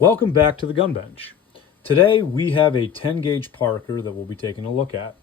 Welcome back to the Gun Bench. Today we have a 10 gauge Parker that we'll be taking a look at.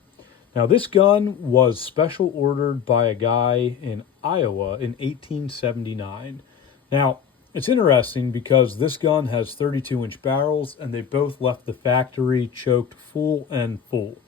Now this gun was special ordered by a guy in Iowa in 1879. Now it's interesting because this gun has 32-inch barrels and they both left the factory choked full and full.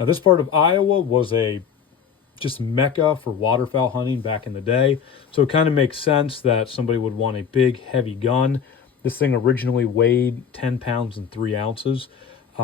Now this part of Iowa was a just mecca for waterfowl hunting back in the day. So it kind of makes sense that somebody would want a big, heavy gun. This thing originally weighed 10 pounds and 3 ounces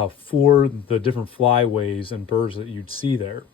for the different flyways and birds that you'd see there.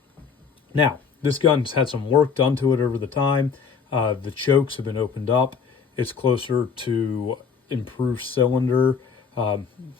Now, this gun's had some work done to it over the time. The chokes have been opened up. It's closer to improved cylinder,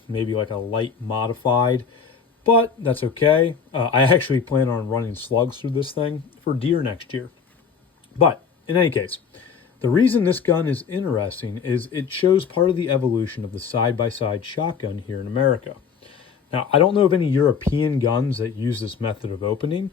maybe like a light modified. But that's okay. I actually plan on running slugs through this thing for deer next year. But in any case, the reason this gun is interesting is it shows part of the evolution of the side-by-side shotgun here in America. Now, I don't know of any European guns that use this method of opening.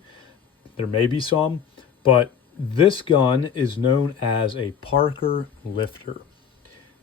There may be some, but this gun is known as a Parker lifter.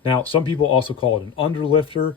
Now, some people also call it an underlifter.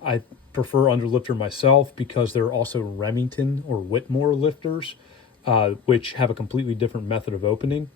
I prefer underlifter myself because there are also Remington or Whitmore lifters, which have a completely different method of opening.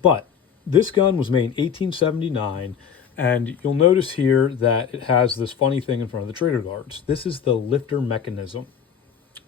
But this gun was made in 1879, and you'll notice here that it has this funny thing in front of the trigger guards. This is the lifter mechanism.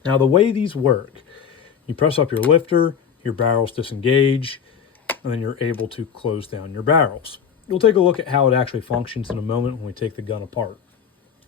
Now, the way these work, you press up your lifter, your barrels disengage, and then you're able to close down your barrels. We'll take a look at how it actually functions in a moment when we take the gun apart.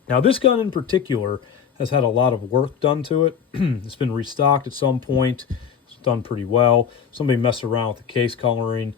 Now, this gun in particular has had a lot of work done to it. It's been restocked at some point. It's done pretty well. Somebody messed around with the case coloring.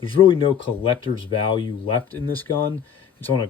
There's really no collector's value left in this gun. It's on a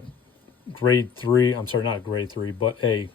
grade 3. I'm sorry, not a grade 3, but a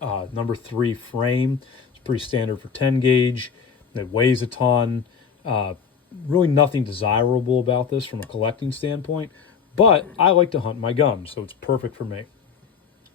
number 3 frame. It's pretty standard for 10 gauge. It weighs a ton. Really nothing desirable about this from a collecting standpoint. But I like to hunt my guns, so it's perfect for me.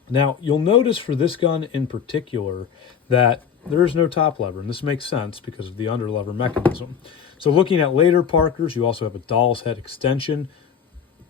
Now, you'll notice for this gun in particular that there is no top lever, and this makes sense because of the underlever mechanism. So looking at later Parkers, you also have a doll's head extension.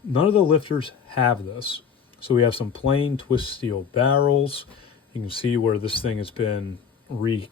None of the lifters have this. So we have some plain twist steel barrels. You can see where this thing has been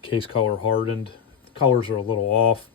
case color hardened. The colors are a little off.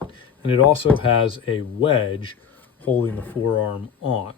And it also has a wedge holding the forearm on.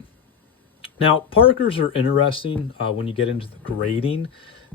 Now, Parkers are interesting when you get into the grading.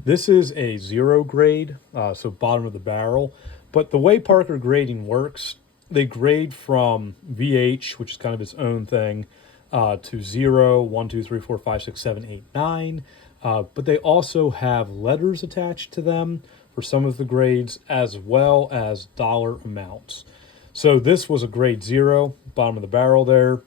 This is a 0 grade, so bottom of the barrel. But the way Parker grading works, they grade from VH, which is kind of its own thing, to 0, 1, 2, 3, 4, 5, 6, 7, 8, 9. But they also have letters attached to them for some of the grades, as well as dollar amounts. So this was a grade 0, bottom of the barrel there,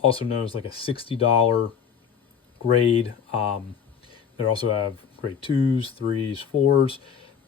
also known as like a $60 grade. They also have grade 2s, 3s, 4s.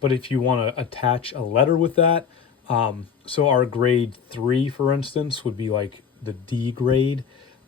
But if you want to attach a letter with that, so our grade 3, for instance, would be like the D grade.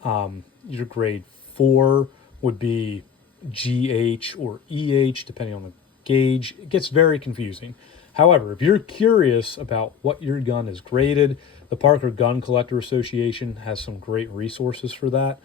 Your grade 4 would be GH or EH, depending on the gauge. It gets very confusing. However, if you're curious about what your gun is graded, the Parker Gun Collector Association has some great resources for that.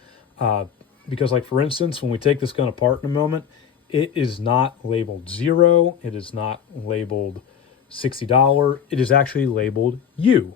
Because, like, for instance, when we take this gun apart in a moment, it is not labeled 0. It is not labeled $60. It is actually labeled U.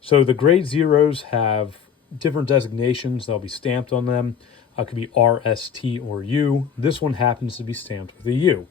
So the grade 0s have different designations. They'll be stamped on them. It could be R, S, T, or U. This one happens to be stamped with a U.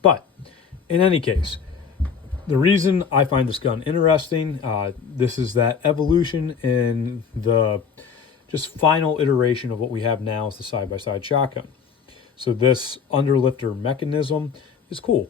But in any case, the reason I find this gun interesting, this is that evolution in the just final iteration of what we have now is the side-by-side shotgun. So this underlifter mechanism is cool.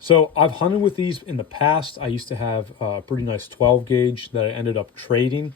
So I've hunted with these in the past. I used to have a pretty nice 12 gauge that I ended up trading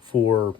for,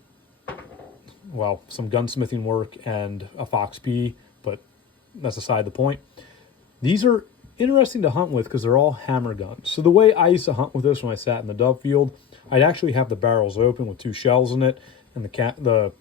well, some gunsmithing work and a Fox B, but that's aside the point. These are interesting to hunt with because they're all hammer guns. So the way I used to hunt with this when I sat in the dove field, I'd actually have the barrels open with 2 shells in it and the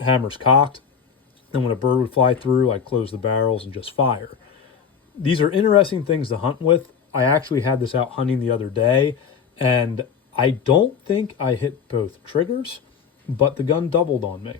hammer's cocked. Then when a bird would fly through, I'd close the barrels and just fire. These are interesting things to hunt with. I actually had this out hunting the other day, and I don't think I hit both triggers, but the gun doubled on me.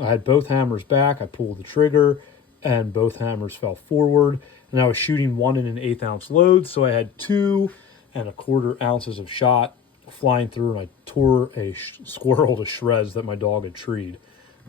I had both hammers back. I pulled the trigger. and both hammers fell forward. And I was shooting 1 1/8 ounce loads, so I had 2¼ ounces of shot flying through, and I tore a squirrel to shreds that my dog had treed.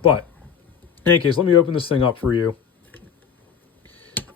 But in any case, let me open this thing up for you.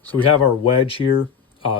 So we have our wedge here.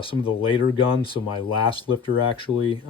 Some of the later guns, so my last lifter actually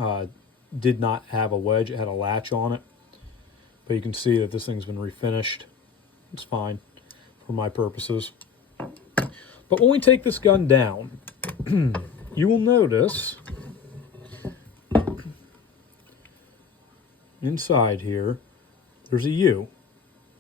did not have a wedge. It had a latch on it. But you can see that this thing's been refinished. It's fine for my purposes. But when we take this gun down, you will notice inside here, there's a U,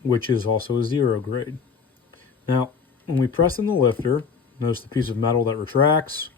which is also a 0 grade. Now, when we press in the lifter, notice the piece of metal that retracts.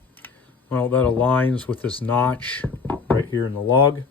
Well, that aligns with this notch right here in the lug,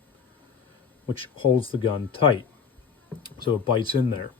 which holds the gun tight. So it bites in there.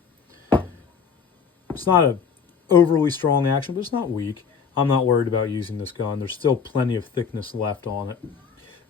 It's not a overly strong action, but it's not weak. I'm not worried about using this gun. There's still plenty of thickness left on it.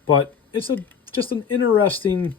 But it's just an interesting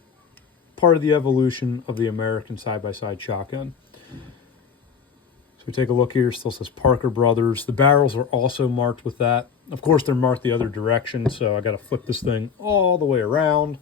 part of the evolution of the American side-by-side shotgun. So we take a look here, still says Parker Brothers. The barrels are also marked with that. Of course, they're marked the other direction, so I got to flip this thing all the way around.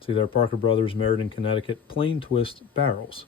See there, Parker Brothers, Meriden, Connecticut, plain twist barrels.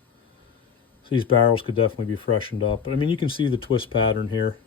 So these barrels could definitely be freshened up. But I mean, you can see the twist pattern here.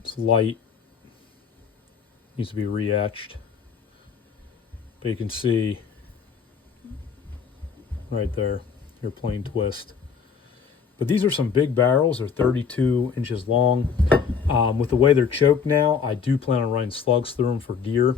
It's light. Needs to be re-etched. But you can see right there, your plain twist. But these are some big barrels. They're 32 inches long. With the way they're choked now, I do plan on running slugs through them for deer,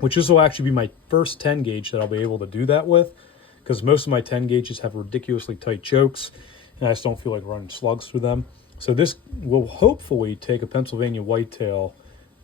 which this will actually be my first 10 gauge that I'll be able to do that with, because most of my 10 gauges have ridiculously tight chokes, and I just don't feel like running slugs through them. So this will hopefully take a Pennsylvania whitetail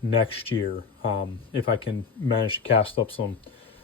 next year, if I can manage to cast up some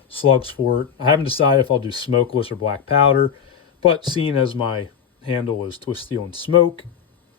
slugs for it. I haven't decided if I'll do smokeless or black powder, but seeing as my handle is twist, steel, and smoke,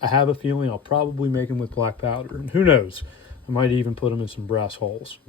I have a feeling I'll probably make them with black powder. And who knows, I might even put them in some brass holes.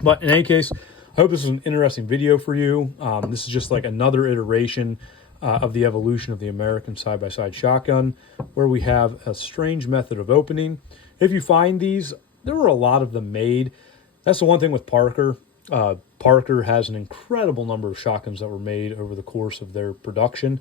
But in any case, I hope this was an interesting video for you. This is just like another iteration of the evolution of the American side-by-side shotgun, where we have a strange method of opening. If you find these, there were a lot of them made. That's the one thing with Parker. Parker has an incredible number of shotguns that were made over the course of their production,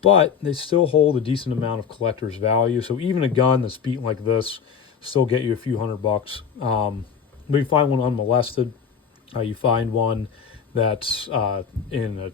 but they still hold a decent amount of collector's value. So even a gun that's beaten like this still get you a few $100. But you find one unmolested. You find one that's in a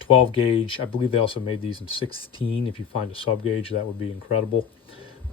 12 gauge. I believe they also made these in 16. If you find a sub gauge, that would be incredible.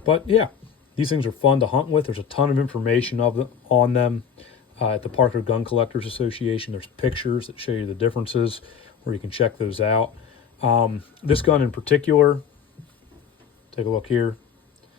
But yeah, these things are fun to hunt with. There's a ton of information on them at the Parker Gun Collectors Association. There's pictures that show you the differences, where you can check those out. This gun in particular, take a look here.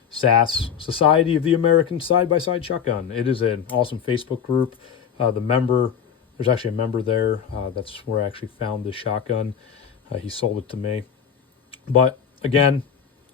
SAS, Society of the American Side-by-Side Shotgun. It is an awesome Facebook group. There's actually a member there. That's where I actually found this shotgun. He sold it to me. But again,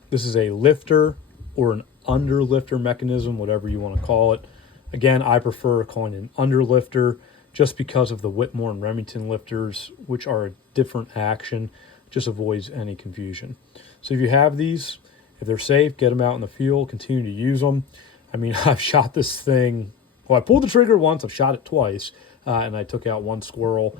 this is a lifter or an underlifter mechanism, whatever you want to call it. Again, I prefer calling it an underlifter just because of the Whitmore and Remington lifters, which are a different action. Just avoids any confusion. So if you have these, if they're safe, get them out in the field, continue to use them. I mean, I've shot this thing. Well, I pulled the trigger once, I've shot it twice, and I took out one squirrel.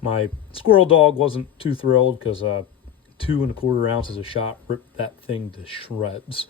My squirrel dog wasn't too thrilled because 2¼ ounces of shot ripped that thing to shreds.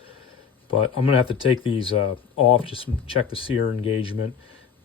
But I'm going to have to take these off, just check the sear engagement,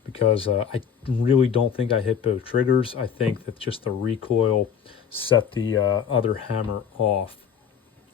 because I really don't think I hit both triggers. I think that just the recoil set the other hammer off,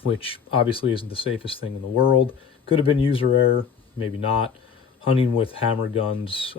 which obviously isn't the safest thing in the world. Could have been user error, maybe not. Hunting with hammer guns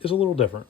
is a little different.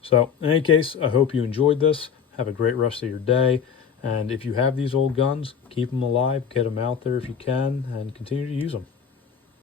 So in any case, I hope you enjoyed this. Have a great rest of your day. And if you have these old guns, keep them alive, get them out there if you can, and continue to use them.